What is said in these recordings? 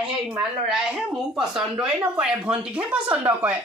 ল'ৰাইহে ইমান ল'ৰাইহে মোক পচন্দই নকৰে ভণ্টিকহে পচন্দ কৰে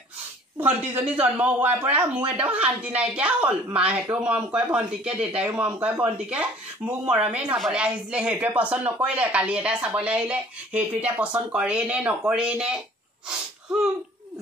ভণ্টিজনী জন্ম হোৱাৰ পৰা মোৰ একদম শান্তি নাইকিয়া হ'ল মাহেঁতেও মৰম কৰে ভণ্টিকে দেউতায়ো মৰম কৰে ভণ্টিকে মোক মৰমেই নকৰে আহিছিলে সেইটোৱে পচন্দ নকৰিলে কালি এটাই চাবলৈ আহিলে সেইটো এতিয়া পচন্দ কৰেই নে নকৰেই নে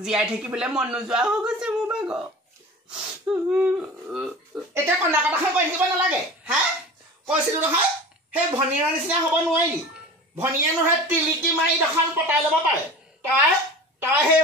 জীয়াই থাকিবলৈ মন নোযোৱা হৈ গৈছে মোৰ ভাগৰ এতিয়া কন্দা কটাষাৰ কৈ থাকিব নালাগে হা কৈছিলো নহয় সেই ভনীয়াৰ নিচিনা হ'ব নোৱাৰিলি ভনীয়ে নহয় টিলিকি মাৰি দখান পতাই ল'ব পাৰে তই সেই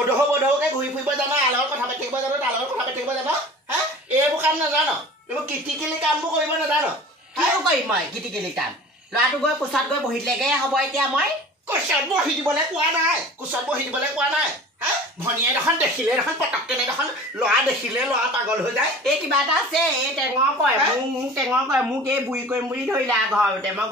অধহ বধহকে ঘূৰি ফুৰিব জানো আলৰ কথা পাতি থাকিব জানো তালৰ কথা পাতি থাকিব জানো হা এইবোৰ কাম নাজানো এইবোৰ কিটিকিলি কামবোৰ কৰিব নাজানো কিয় কৰিম মই কিটিকিলি কাম ল'ৰাটো গৈ কোচত গৈ বহিলেগে হ'ব এতিয়া মই কোচত বহি দিবলৈ কোৱা নাই কোচত বহি দিবলৈ কোৱা নাই হা ভনীয়ে দেখোন দেখিলে দেখোন পটককে দেখোন ল'ৰা দেখিলে ল'ৰা পাগল হৈ যায় এই কিবা এটা আছে এই টেঙৰ কয় মোক টেঙৰ কয় মোক এই বুঢ়ী কৰিম বুলি ধৰিলে ঘৰতে মই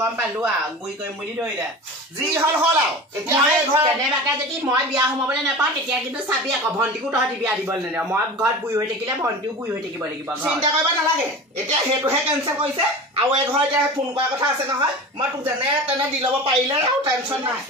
গম পালো আৰু বুঢ়ী কৰিম বুলি ধৰিলে যি হ'ল হ'ল আৰু এতিয়া তেনেবাকে যদি মই বিয়া সোমাবলৈ নাপাওঁ তেতিয়া কিন্তু চাবি আকৌ ভণ্টিকো তহঁতি বিয়া দিবলৈ নিদিয় মই ঘৰত বুঢ়ী হৈ থাকিলে ভণ্টিও বুঢ়ী হৈ থাকিব লাগিব চিন্তা কৰিব নালাগে এতিয়া সেইটোহে কেঞ্চেল কৰিছে আৰু এঘৰ এতিয়া ফোন কৰা কথা আছে নহয় মই তোক যেনে তেনে দি ল'ব পাৰিলে আৰু টেনশ্যন নাই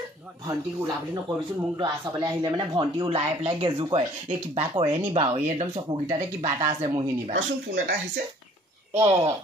ভণ্টিক ওলাবলৈ নকৰিবিচোন মোক ল'ৰা চাবলৈ আহিলে মানে ভণ্টি ওলাই পেলাই গেজু কয় এই কিবা কৰে নি বাৰু এই একদম চকুকেইটাতে কিবা এটা আছে মোহিনী বা ৰচোন ফোন এটা আহিছে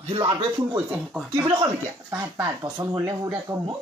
সেই ল'ৰাটোৱে ফোন কৰিছে কি বুলি ক'ম এতিয়া পাত পচন্দ হ'লে সুধা কম মোক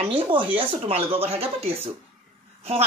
আমি বহি আছো তোমালোকৰ কথাকে পাতি আছো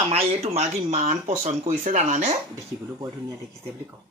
আমাৰ এই তোমাক ইমান পচন্দ কৰিছে জানানে দেখিবলৈ বৰ ধুনীয়া দেখিছে বুলি কওঁ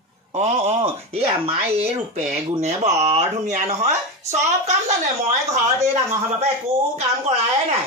এই আমাৰ এই ৰূপে গুণে বৰ ধুনীয়া নহয় চব কাম জানে মই ঘৰত এই ডাঙৰ হোৱাৰ পৰা একো কাম কৰাই নাই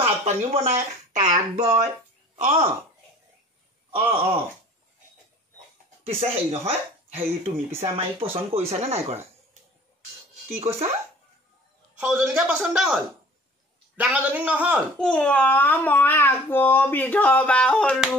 ভাত পানীও বনাই তাঁত বয় পিছে হেৰি নহয় হেৰি তুমি পিছে আমাৰ এই পচন্দ কৰিছানে নাই কৰা কি কৈছা সৰুজনীকে পচন্দ হ'ল ডাঙৰজনীক নহ'ল মই আকৌ বিধৱা হলো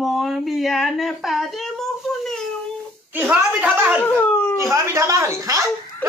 মই বিয়া নেপাতে মোক শুনিও কিহৰ বিধৱা হলি হা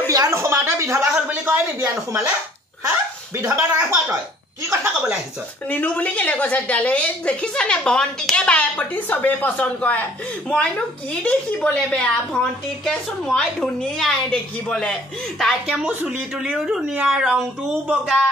বিয়া নোসোমাওঁতে বিধৱা হ'ল বুলি কয় নি বিয়া নোসোমালে হা বিধৱা নাই হোৱা তই কি কথা ক'বলৈ আহিছ নিনু বুলি কেলে কৈছে তেতিয়াহ'লে দেখিছানে ভণ্টিকে বায়ে প্ৰতি চবেই পচন্দ কৰে মইনো কি দেখিবলৈ বেয়া ভণ্টিতকেচোন মই ধুনীয়াই দেখিবলৈ তাইতকৈ মোৰ চুলি তুলিও ধুনীয়া ৰংটোও বগা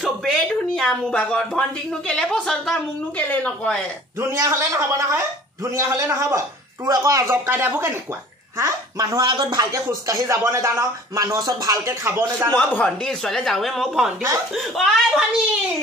চবেই ধুনীয়া মোৰ ভাগত ভণ্টিকনো কেলে পচন্দ কৰে মোকনো কেলে নকৰে ধুনীয়া হ'লে নহ'ব নহয় ধুনীয়া হ'লে নহ'ব তোৰ আকৌ আজব কাইদাবোৰ কেনেকুৱা হা মানুহৰ আগত ভালকে খোজকাঢ়ি যাব নেজান মানুহৰ ওচৰত ভালকে খাব নেজান মই ভণ্টি ওচৰলৈ যাওঁৱে মই ভণ্টি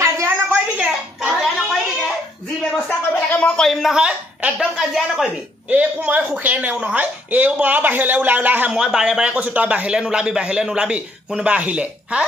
কাজিয়া নকৰিবিগে যি ব্যৱস্থা কৰিব লাগে মই কৰিম নহয় একদম কাজিয়া নকৰিবি একো মই সুখে নেও নহয় এইও বৰ বাহিৰলৈ ওলাই আহে মই বাৰে বাৰে কৈছো তই বাহিৰলৈ নোলাবি কোনোবা আহিলে হা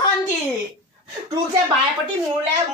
ভণ্টি তোক যে বায়ে প্ৰতি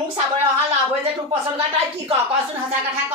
মোক চাবলৈ অহা ল'ৰাবোৰে যে তোক পচন্দ কৰে তই কি কচোন সঁচা কথা ক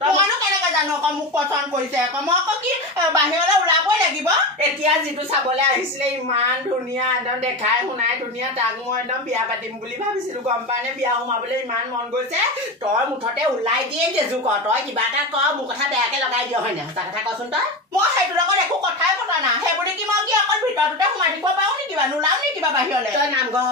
মইনো কেনেকৈ জানো আকৌ মোক পচন্দ কৰিছে আকৌ মই আকৌ কি বাহিৰলৈ ওলাবই লাগিব এতিয়া যিটো চাবলৈ আহিছিলে ইমান ধুনীয়া একদম দেখাই শুনাই ধুনীয়া তাক মই একদম বিয়া পাতিম বুলি ভাবিছিলো গম পানে বিয়া সোমাবলৈ ইমান মন গৈছে তই মুঠতে ওলাই দিয়ে গেজু কৰ তই কিবা এটা কৰ মোৰ কথা বেয়াকৈ লগাই দিয় হয় নাই সঁচা কথা কচোন তই মই সেইটোৰ লগত একো কথাই পতা নাই সেইবুলি কি মই কি অকল ভিতৰটোতে সোমাই দিব পাৰো নি কিবা নোলাও নি কিবা বাহিৰলৈ তই নামঘৰ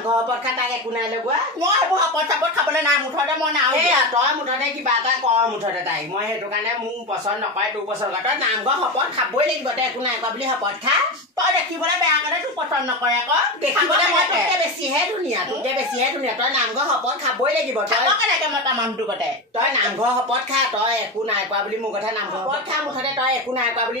শপত খা তাক একো নাই লগোৱা মই সেইবোৰ শপত চাপত খাবলৈ নাই মুঠতে মই নাও তই মুঠতে কিবা এটা কৰ মুঠতে তাইক মই সেইটো কাৰণে মোক পচন্দ নকৰে তোৰ পচন্দ কৰে তই নামঘৰ শপত খাবই লাগিব তই একো নাই কোৱা বুলি শপত খা তই দেখিবলৈ বেয়া কাৰণে তোক পচন্দ নকৰে আকৌ দেখিবলৈ মই তোতকে বেছিহে ধুনীয়া তই নামঘৰ শপত খাবই লাগিব তই কেনেকৈ মতা মানুহটোৰ কতে তই নামঘৰ শপত খা তই একো নাই কোৱা বুলি মোৰ কথা নামঘৰ শপত খা মুঠতে তই একো নাই কোৱা বুলি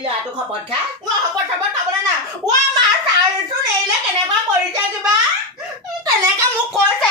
ল'ৰাটোক শপত খা মই শপত চাপত খাবলৈ নাই কেনেকুৱা কৰিছে কিবা তেনেকে মোক কৈছে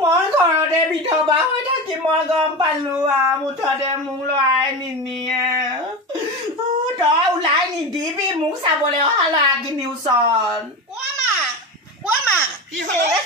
মই ঘৰতে বিধৱা হৈ থাকি মই গম পালো মুঠতে মোক লৰাই নিনিয়ে তই ওলাই নিদিবি মোক চাবলৈ অহা ল'ৰাখিনি ওচৰত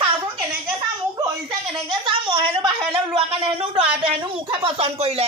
চাচোন কেনেকে চা মোক ধৰিছে কেনেকে চা মই হেনো বাহিৰলৈ ওলোৱা কাৰণে হেনো দৰাটোৱে হেনো মোকহে পচন্দ কৰিলে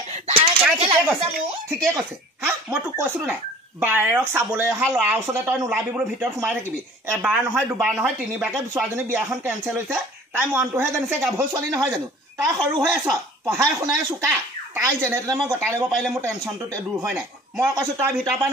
ঠিকে কৈছে হা মই তোক কৈছিলো নাই বায়েৰক চাবলৈ অহা ল'ৰাৰ ওচৰতে তই নোলাবি বোলো ভিতৰত সোমাই থাকিবি এবাৰ নহয় দুবাৰ নহয় তিনিবাৰকে ছোৱালীজনী বিয়াখন কেঞ্চেল হৈছে তাই মনটোহে জানিছে গাভৰু ছোৱালী নহয় জানো তাই সৰু হৈ আছ পঢ়াই শুনাই চোকা তাই যেনে তেনে মই গতাই ল'ব পাৰিলে মোৰ টেনশ্যনটো দূৰ হয় নাই মই কৈছোঁ তই ভিতৰৰ পৰা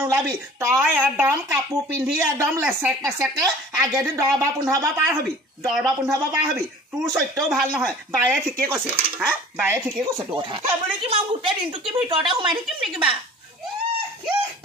নোলাবি তই একদম কাপোৰ পিন্ধি একদম লেচেক পেচেকে আগেদি 10 বা 15 বাৰ পাৰ হবি তোৰ চৰিত্ৰও ভাল নহয় বায়ে ঠিকে কৈছে হা বায়ে ঠিকে কৈছে তোৰ কথা সেইবুলি কি মই গোটেই দিনটো কি ভিতৰতে সোমাই থাকিম নে কিবা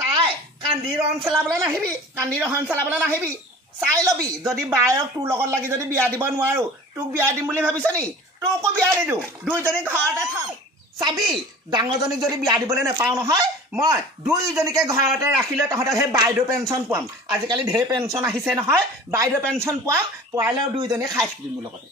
তাই কান্দি ৰহন চলাবলৈ নাহিবি চাই লবি যদি বায়েৰক তোৰ লগত লাগি যদি বিয়া দিব নোৱাৰো তোক বিয়া দিম বুলি ভাবিছ নি তোকো বিয়া নিদিওঁ দুইজনী ঘৰতে থাম চাবি ডাঙৰজনীক যদি বিয়া দিবলৈ নাপাওঁ নহয় মই দুইজনীকে ঘৰতে ৰাখিলে তহঁতক সেই বাইদেউ পেঞ্চন পাম আজিকালি ঢেৰ পেঞ্চন আহিছে নহয় বাইদেউ পেঞ্চন পাম পোৱালেও দুইজনীয়ে খাই থাকিম মোৰ লগতে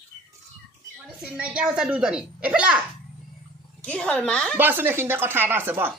মানে চিন নাইকিয়া হৈছে দুইজনী এইফালে কি হ'ল মা বচোন এইখিনিতে কথা এটা আছে বৰ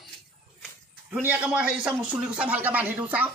ধুনীয়াকৈ মই হেৰি চাওঁ চুলি কোচা ভালকৈ বান্ধি দিওঁ চাওঁ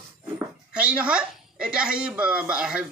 হেৰি নহয় এতিয়া হেৰি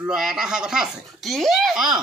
ল'ৰা এটা অহা কথা আছে কি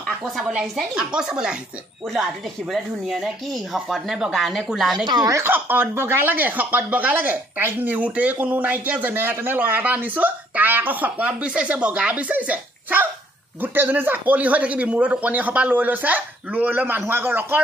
আকৌ চাবলৈ আহিছে নি আকৌ চাবলৈ আহিছে ল'ৰাটো দেখিবলৈ ধুনীয়া নে কি শকত নে বগা নে কোলা নে কি শকত বগা লাগে তাইক নিওঁতেই কোনো নাইকিয়া যেনে তেনে ল'ৰা এটা আনিছো তাই আকৌ শকত বিচাৰিছে বগা বিচাৰিছে চাওঁ গোটেইজনী জাকলি হৈ থাকিবি মূৰত টোকনি এসোপা লৈ লৈছে লৈ মানুহ আগৰ ৰকৰ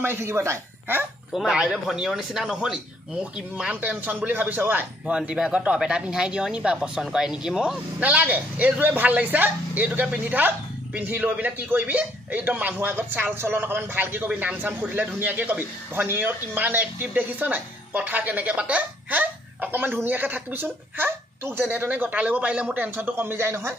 মাৰি থাকিব তাই হে বাইদেউ ভনীয়ৰ নিচিনা নহলি মোক কিমান টেনচন বুলি ভাবিছ আই ভণ্টি ভাগৰ টপ এটা পিন্ধাই দিয় নি বা পচন্দ কৰে নেকি মোক নালাগে এইযোৰে ভাল লাগিছে এইটোকে পিন্ধি থাক পিন্ধি লৈ পিনে কি কৰিবি একদম মানুহ আগত চাল চলন অকণমান ভালকৈ কবি নাম চাম সুধিলে ধুনীয়াকৈ কবি ভনীয়ৰ কিমান এক্টিভ দেখিছ নাই কথা কেনেকৈ পাতে হে অকণমান ধুনীয়াকৈ থাকিবিচোন হা তোক যেনে তেনে গতা ল'ব পাৰিলে মোৰ টেনচনটো কমি যায় নহয়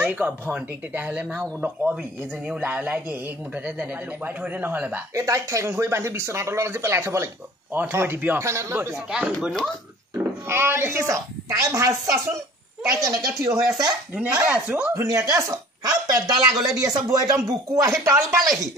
এই ক ভণ্টিক তেতিয়াহ'লে মা নকবি এইজনী ওলাই দিয়ে এই মুঠতে যেনে লুকুৱাই থৈ দে নহ'লে বা এই তাইক ঠেং ভৰি বান্ধি বিচনা তলত আজি পেলাই থ'ব লাগিব থৈ দিবি দেখিছ তাই ভাজ চাচোন তাই কেনেকৈ থিয় হৈ আছে ধুনীয়াকৈ আছ হা পেটডাল আগলৈ দি আছে বৌ একদম বুকু আহি তল পালেহি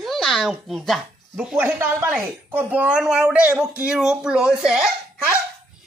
বুকু আহি তল পালেহি ক'ব নোৱাৰো দেই এইবোৰ কি ৰূপ লৈছে হা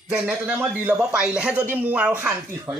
যেনে তেনে মই দি ল'ব পাৰিলেহে যদি মোৰ আৰু শান্তি হয়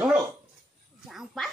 যাওঁ পা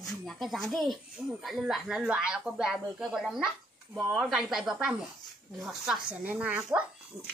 ধুনীয়াকৈ যাওঁ দেই সোনকালে ল'ৰাই আকৌ বেয়া বেৰিকৈ গ'লাম না বৰ গালি পাৰিব পাই মোক গৃহস্থ আছেনে নাই আকৌ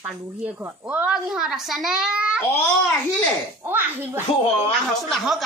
পালোহিয়ে ঘৰ গৃহত আছেনে আহিলে আহিলোঁ আহকচোন আহক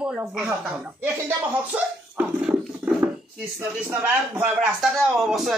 ব'লক এইখিনিতে বহকচোন কৃষ্ণ বাৰ ৰাস্তাতে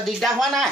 দিগদাৰ হোৱা নাই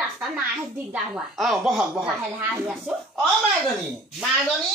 ৰাস্তা নাই দিগদাৰ হোৱা বহক লাহে লাহে আহি আছো মাজনী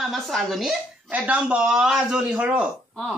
আমাৰ ছোৱালীজনী একদম বৰ আজলি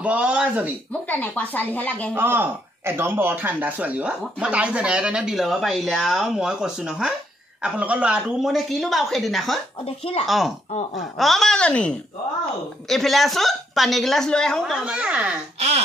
বৰ আজলি মোক তেনেকুৱা ছোৱালীহে লাগে একদম বৰ ঠাণ্ডা ছোৱালী মই তাইক যেনে তেনে দি ল'ব পাৰিলে আৰু মই কৈছো নহয় আপোনালোকৰ ল'ৰাটো মই দেখিলো বাৰু সেইদিনাখন দেখিলা মাজনী এইফালে আছো পানী এগিলাচ লৈ আহো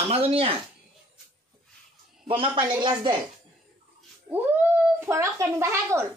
মাজনী বৰমাক পানী এগিলাচ দে ফৰক কেনিবাহে গ'ল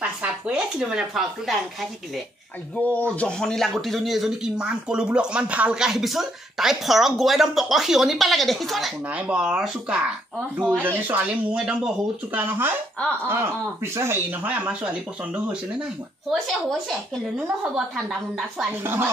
পাচাব কৰি আছিলো মানে ফৰকটো দাং খাই থাকিলে জহনী লাগতীজনী এজনী কিমান কলো বোলো অকমান ভালকে আহিবিচোন তাই ফৰক গৈ একদম পক সিয়নি পালাগে দেখিছ নাই বৰ চোকা দুইজনী ছোৱালী মোৰ একদম বহুত চোকা নহয় পিছে হেৰি নহয় আমাৰ ছোৱালী পচন্দ হৈছে নে নাই হৈছে কেলেনো নহ'ব ঠাণ্ডা মুণ্ডা ছোৱালী নহয়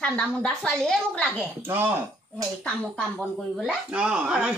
ঠাণ্ডা মুণ্ডা ছোৱালীয়ে মোক লাগে হেৰি কাম বন কৰিবলৈ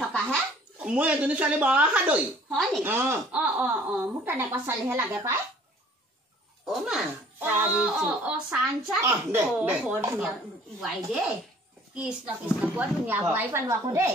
থকাহে মোৰ এজনী ছোৱালী বৰ সাদৈ হয় নি মোক তেনেকুৱা ছোৱালীহে লাগে পাই কৃষ্ণ বৰ ধুনীয়া বোৱাৰী পালো আকৌ দেই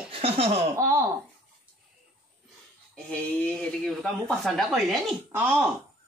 মোক পচন্দ কৰিলে নি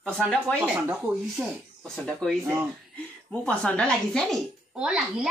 পচন্দ কৰিছে মোক পচন্দ লাগিছে নি লাগিলে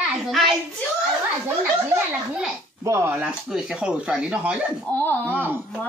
লাগিলে বৰ লাজ কৰিছে সৰু ছোৱালী নহয় জানো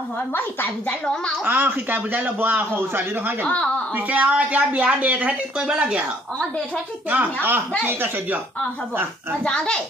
হয় মই শিকাই বুজাই ল'ম আৰু শিকাই বুজাই ল'ব আৰু সৰু ছোৱালী নহয় জানো পিছে আৰু এতিয়া বিয়া ডেটহে ঠিক কৰিব লাগে আৰু ডেটহে ঠিক ঠিক আছে দিয়ক হ'ব মই যাওঁ দেই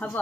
হ'ব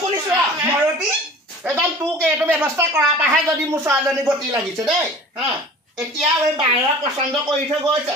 শুনিছো মৰতী একদম তোক এইটো ব্যৱস্থা কৰাৰ পৰাহে যদি মোৰ ছোৱালীজনী গতি লাগিছে দেই এতিয়া এই বাহিৰত পচন্দ কৰি থৈ গৈছে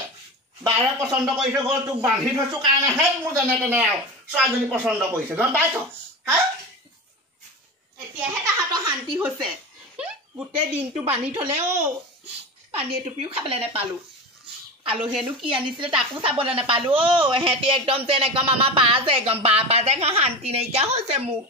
তোক বান্ধি থৈছো কাৰণেহে মোৰ যেনে তেনে আৰু ছোৱালীজনী পচন্দ কৰিছে গম পাইছ এতিয়াহে তাহাঁতৰ শান্তি হৈছে গোটেই দিনটো বান্ধি থলে পানী এটুপিও খাবলৈ নাপালো আলহীয়েনো কি আনিছিলে তাকো চাবলৈ নাপালো এহেঁতি একদম যেন একদম আমাৰ বা যে একদম বা যে শান্তি নাইকিয়া হৈছে মোক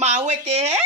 মাও একেহে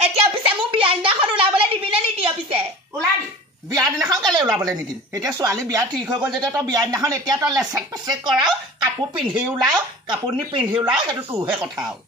এতিয়া পিছে মোক বিয়া দিনাখন ওলাবলৈ দিবি নে নিদিয় পিছে ওলাবি বিয়া দিনাখন কেলে ওলাবলৈ নিদিম এতিয়া ছোৱালী বিয়া ঠিক হৈ গ'ল যেতিয়া তই বিয়া দিনাখন এতিয়া তই লেচেক পেচেক কৰাও কাপোৰ পিন্ধি ওলাও কাপোৰ নিপিন্ধি ওলাও সেইটো তোৰহে কথা আৰু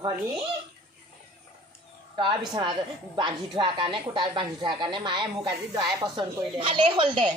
ভনী তই বিচনাত বান্ধি থোৱাৰ কাৰণে কোটাত বান্ধি থোৱাৰ কাৰণে মায়ে মোক আজি দৰাই পচন্দ কৰিলে ভালেই হ'ল দে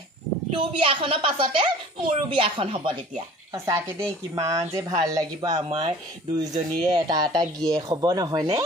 তোৰ বিয়াখনৰ পাছতে মোৰো বিয়াখন হ'ব তেতিয়া সঁচাকে দেই কিমান যে ভাল লাগিব আমাৰ দুইজনীৰে এটা এটা গিয়েক হ'ব নহয়নে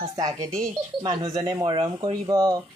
সঁচাকে দেই মানুহজনে মৰম কৰিব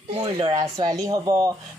মোৰ ল'ৰা ছোৱালী হ'ব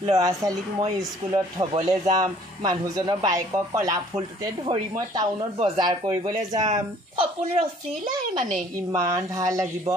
ল'ৰা ছোৱালীক মই স্কুলত থ'বলৈ যাম মানুহজনৰ বাইকৰ কলা ফুলটোতে ধৰি মই টাউনত বজাৰ কৰিবলৈ যাম সপোন ৰচিলে মানে ইমান ভাল লাগিব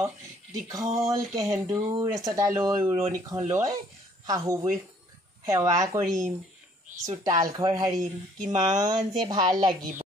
দীঘলকৈ সেন্দুৰ এচটা লৈ উৰণিখন লৈ শাহু বুঢ়ীক সেৱা কৰিম চোতাল ঘৰ সাৰিম কিমান যে ভাল লাগিব